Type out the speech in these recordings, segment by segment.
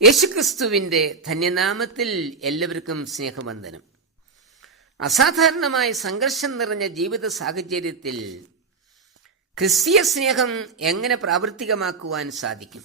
യേശുക്രിസ്തുവിന്റെ ധന്യനാമത്തിൽ എല്ലാവർക്കും സ്നേഹവന്ദനം. അസാധാരണമായ സംഘർഷം നിറഞ്ഞ ജീവിത സാഹചര്യത്തിൽ ക്രിസ്തീയ സ്നേഹം എങ്ങനെ പ്രാവർത്തികമാക്കുവാൻ സാധിക്കും,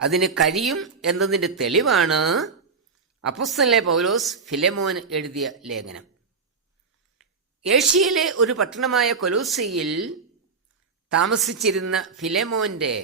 അതിന് കഴിയും എന്നതിൻ്റെ തെളിവാണ് അപ്പോസ്തലനായ പൗലോസ് ഫിലെമോന് എഴുതിയ ലേഖനം. ഏഷ്യയിലെ ഒരു പട്ടണമായ കൊലോസ്സയിൽ താമസിച്ചിരുന്ന ഫിലെമോന്റെ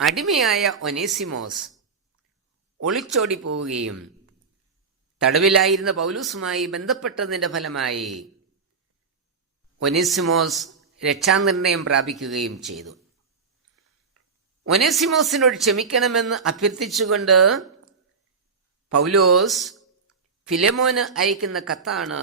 അടിമയായ ഒനേസിമോസ് ഒളിച്ചോടി പോവുകയും തടവിലായിരുന്ന പൗലോസുമായി ബന്ധപ്പെട്ടതിൻ്റെ ഫലമായി ഒനേസിമോസ് രക്ഷാനിർണയം പ്രാപിക്കുകയും ചെയ്തു. ഒനേസിമോസിനോട് ക്ഷമിക്കണമെന്ന് അഭ്യർത്ഥിച്ചുകൊണ്ട് പൗലോസ് ഫിലെമോന് അയക്കുന്ന കത്താണ്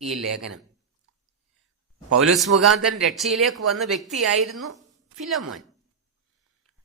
ഈ ലേഖനം. പൗലോസ് മുഖാന്തരം രക്ഷയിലേക്ക് വന്ന വ്യക്തിയായിരുന്നു ഫിലെമോൻ.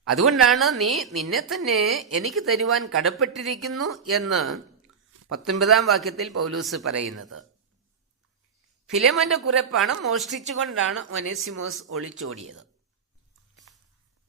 അതുകൊണ്ടാണ് നിന്നെ തന്നെ എനിക്ക് തരുവാൻ കടപ്പെട്ടിരിക്കുന്നു എന്ന് 19 വാക്യത്തിൽ പൗലോസ് പറയുന്നത്. ഫിലെമോന്റെ കുറെ പണം മോഷ്ടിച്ചുകൊണ്ടാണ് ഒനേസിമോസ് ഒളിച്ചോടിയത്.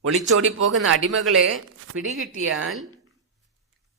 ഒളിച്ചോടിപ്പോകുന്ന അടിമകളെ പിടികിട്ടിയാൽ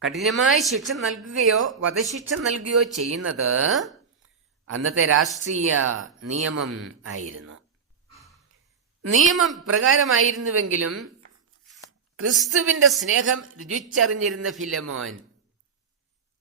കഠിനമായ ശിക്ഷ നൽകുകയോ വധശിക്ഷ നൽകുകയോ ചെയ്യുന്നത് അന്നത്തെ രാഷ്ട്രീയ നിയമം ആയിരുന്നു. നിയമം പ്രകാരമായിരുന്നുവെങ്കിലും ക്രിസ്തുവിന്റെ സ്നേഹം രുചിച്ചറിഞ്ഞിരുന്ന ഫിലെമോൻ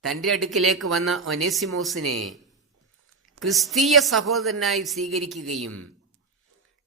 തൻ്റെ അടുക്കിലേക്ക് വന്ന ഒനേസിമോസിനെ ക്രിസ്തീയ സഹോദരനായി സ്വീകരിക്കുകയും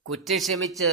കുറ്റം ക്ഷമിച്ച്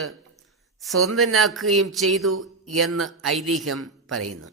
സ്വതന്ത്രനാക്കുകയും ചെയ്തു എന്ന് ഐതിഹ്യം പറയുന്നു.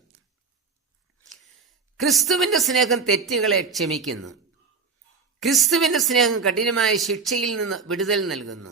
ക്രിസ്തുവിന്റെ സ്നേഹം തെറ്റുകളെ ക്ഷമിക്കുന്നു. ക്രിസ്തുവിന്റെ സ്നേഹം കഠിനമായ ശിക്ഷയിൽ നിന്ന് വിടുതൽ നൽകുന്നു.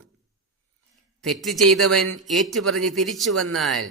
തെറ്റ് ചെയ്തവൻ ഏറ്റുപറഞ്ഞ് തിരിച്ചു വന്നാൽ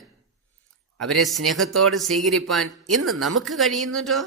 അവരെ സ്നേഹത്തോടെ സ്വീകരിപ്പാൻ ഇന്ന് നമുക്ക് കഴിയുന്നുണ്ടോ?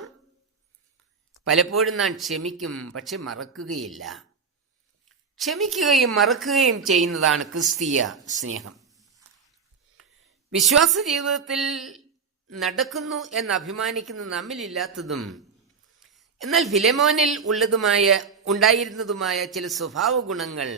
പലപ്പോഴും നാം ക്ഷമിക്കും, പക്ഷെ മറക്കുകയില്ല. ക്ഷമിക്കുകയും മറക്കുകയും ചെയ്യുന്നതാണ് ക്രിസ്തീയ സ്നേഹം. വിശ്വാസ ജീവിതത്തിൽ നടക്കുന്നു എന്ന് അഭിമാനിക്കുന്ന നമ്മിലില്ലാത്തതും എന്നാൽ ഫിലെമോനിൽ ഉണ്ടായിരുന്നതുമായ ചില സ്വഭാവ ഗുണങ്ങൾ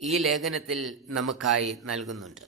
ഈ ലേഖനത്തിൽ നമുക്കായി നൽകുന്നുണ്ട്.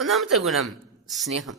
ഒന്നാമത്തെ ഗുണം സ്നേഹം.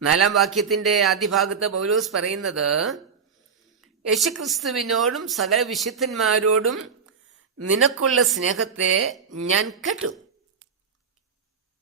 4 വാക്യത്തിന്റെ ആദ്യ ഭാഗത്ത് പൗലോസ് പറയുന്നത്, യേശുക്രിസ്തുവിനോടും സകല വിശുദ്ധന്മാരോടും നിനക്കുള്ള സ്നേഹത്തെ ഞാൻ കേട്ടു.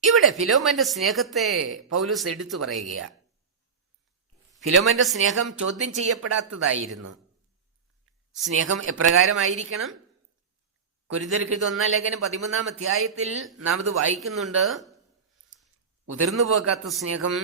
ഇവിടെ ഫിലോമന്റെ സ്നേഹത്തെ പൗലോസ് എടുത്തു പറയുകയാണ്. ഫിലോമന്റെ സ്നേഹം ചോദ്യം ചെയ്യപ്പെടാത്തതായിരുന്നു. സ്നേഹം എപ്രകാരമായിരിക്കണം? കൊരിന്ത്യർക്ക് 1 ലേഖനം 13 അധ്യായത്തിൽ നാം ഇത് വായിക്കുന്നുണ്ട്. ഉതിർന്നു പോകാത്ത സ്നേഹം,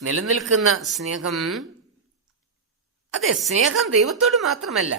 നിലനിൽക്കുന്ന സ്നേഹം. അതെ, സ്നേഹം ദൈവത്തോട് മാത്രമല്ല,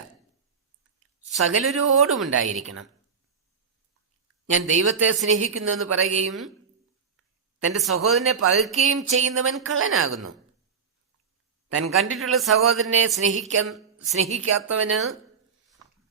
സകലരോടും ഉണ്ടായിരിക്കണം. ഞാൻ ദൈവത്തെ സ്നേഹിക്കുന്നു എന്ന് പറയുകയും തൻ്റെ സഹോദരനെ പകയ്ക്കുകയും ചെയ്യുന്നവൻ കള്ളനാകുന്നു. താൻ കണ്ടിട്ടുള്ള സഹോദരനെ സ്നേഹിക്കാത്തവന്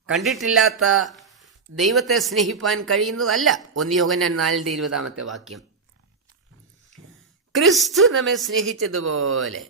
കണ്ടിട്ടില്ലാത്ത ദൈവത്തെ സ്നേഹിപ്പാൻ കഴിയുന്നതല്ല. 1 യോഹന്നാൻ 4:20 വാക്യം. ക്രിസ്തു നമ്മെ സ്നേഹിച്ചതുപോലെ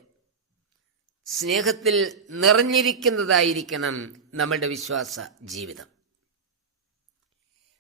സ്നേഹത്തിൽ നിറഞ്ഞിരിക്കുന്നതായിരിക്കണം നമ്മളുടെ വിശ്വാസ ജീവിതം.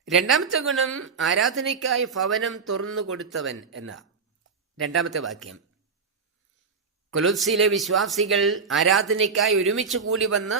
രണ്ടാമത്തെ ഗുണം ആരാധനയ്ക്കായി ഭവനം തുറന്നു കൊടുത്തവൻ എന്ന 2 വാക്യം. കൊലോസ്സയിലെ വിശ്വാസികൾ ആരാധനയ്ക്കായി ഒരുമിച്ച് കൂടി വന്ന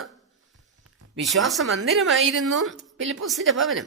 വിശ്വാസ മന്ദിരമായിരുന്നു ഫിലിപ്പോസിന്റെ ഭവനം.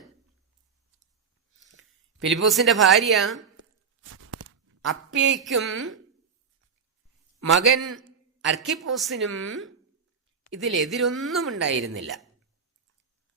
ഫിലിപ്പോസിന്റെ ഭാര്യ അപ്പ്യയ്ക്കും മകൻ അർക്കിപ്പോസിനും ഇതിലെതിരൊന്നും ഉണ്ടായിരുന്നില്ല.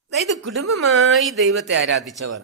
അതായത് കുടുംബമായി ദൈവത്തെ ആരാധിച്ചവർ.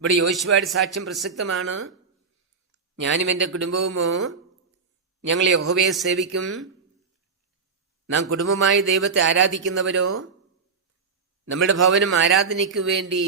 ഇവിടെ യോശുവയുടെ സാക്ഷ്യം പ്രസക്തമാണ്. ഞാനും എൻ്റെ കുടുംബവുമോ ഞങ്ങൾ യഹോവയെ സേവിക്കും. നാം കുടുംബമായി ദൈവത്തെ ആരാധിക്കുന്നവരോ നമ്മുടെ ഭവനം ആരാധനയ്ക്ക് വേണ്ടി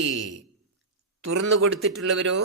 തുറന്നു കൊടുത്തിട്ടുള്ളവരോ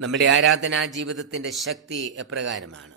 നമ്മുടെ ആരാധനാ ജീവിതത്തിൻ്റെ ശക്തി എപ്രകാരമാണ്?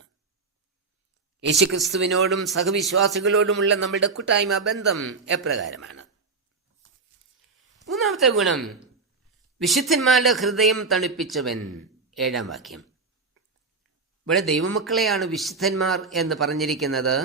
യേശുക്രിസ്തുവിനോടും സഹവിശ്വാസികളോടുമുള്ള നമ്മുടെ കൂട്ടായ്മ ബന്ധം എപ്രകാരമാണ്? മൂന്നാമത്തെ ഗുണം വിശുദ്ധന്മാരുടെ ഹൃദയം തണുപ്പിച്ചവൻ. 7 വാക്യം. ഇവിടെ ദൈവമക്കളെയാണ് വിശുദ്ധന്മാർ എന്ന് പറഞ്ഞിരിക്കുന്നത്.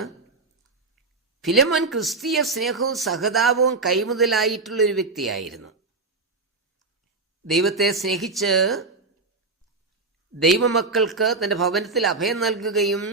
ഫിലമോൻ ക്രിസ്തീയ സ്നേഹവും സഹതാപവും കൈമുതലായിട്ടുള്ള ഒരു വ്യക്തിയായിരുന്നു. ദൈവത്തെ സ്നേഹിച്ച് ദൈവമക്കൾക്ക് തൻ്റെ ഭവനത്തിൽ അഭയം നൽകുകയും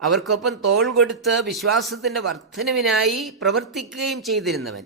അവർക്കൊപ്പം തോൾ കൊടുത്ത് വിശ്വാസത്തിൻ്റെ വർധനവിനായി പ്രവർത്തിക്കുകയും ചെയ്തിരുന്നവൻ.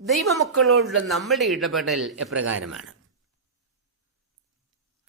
ദൈവമക്കളോടുള്ള നമ്മുടെ ഇടപെടൽ എപ്രകാരമാണ്?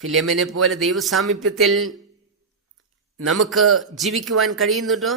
ഫിലമോനെ പോലെ ദൈവസാമീപ്യത്തിൽ നമുക്ക് ജീവിക്കുവാൻ കഴിയുന്നുണ്ടോ?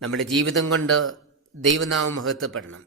നമ്മുടെ ജീവിതം കൊണ്ട് ദൈവനാമം മഹത്വപ്പെടണം,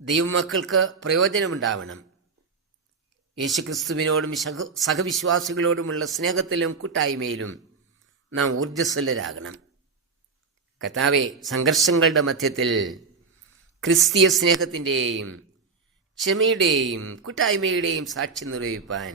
ദൈവമക്കൾക്ക് പ്രയോജനമുണ്ടാവണം. യേശുക്രിസ്തുവിനോടും സഹവിശ്വാസികളോടുമുള്ള സ്നേഹത്തിലും കൂട്ടായ്മയിലും നാം ഊർജ്ജസ്വലരാകണം. കർത്താവേ, സംഘർഷങ്ങളുടെ മധ്യത്തിൽ ക്രിസ്തീയ സ്നേഹത്തിൻ്റെയും ക്ഷമയുടെയും കൂട്ടായ്മയുടെയും സാക്ഷി നിർവഹിപ്പാൻ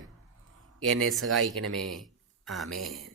എന്നെ സഹായിക്കണമേ. ആമേൻ.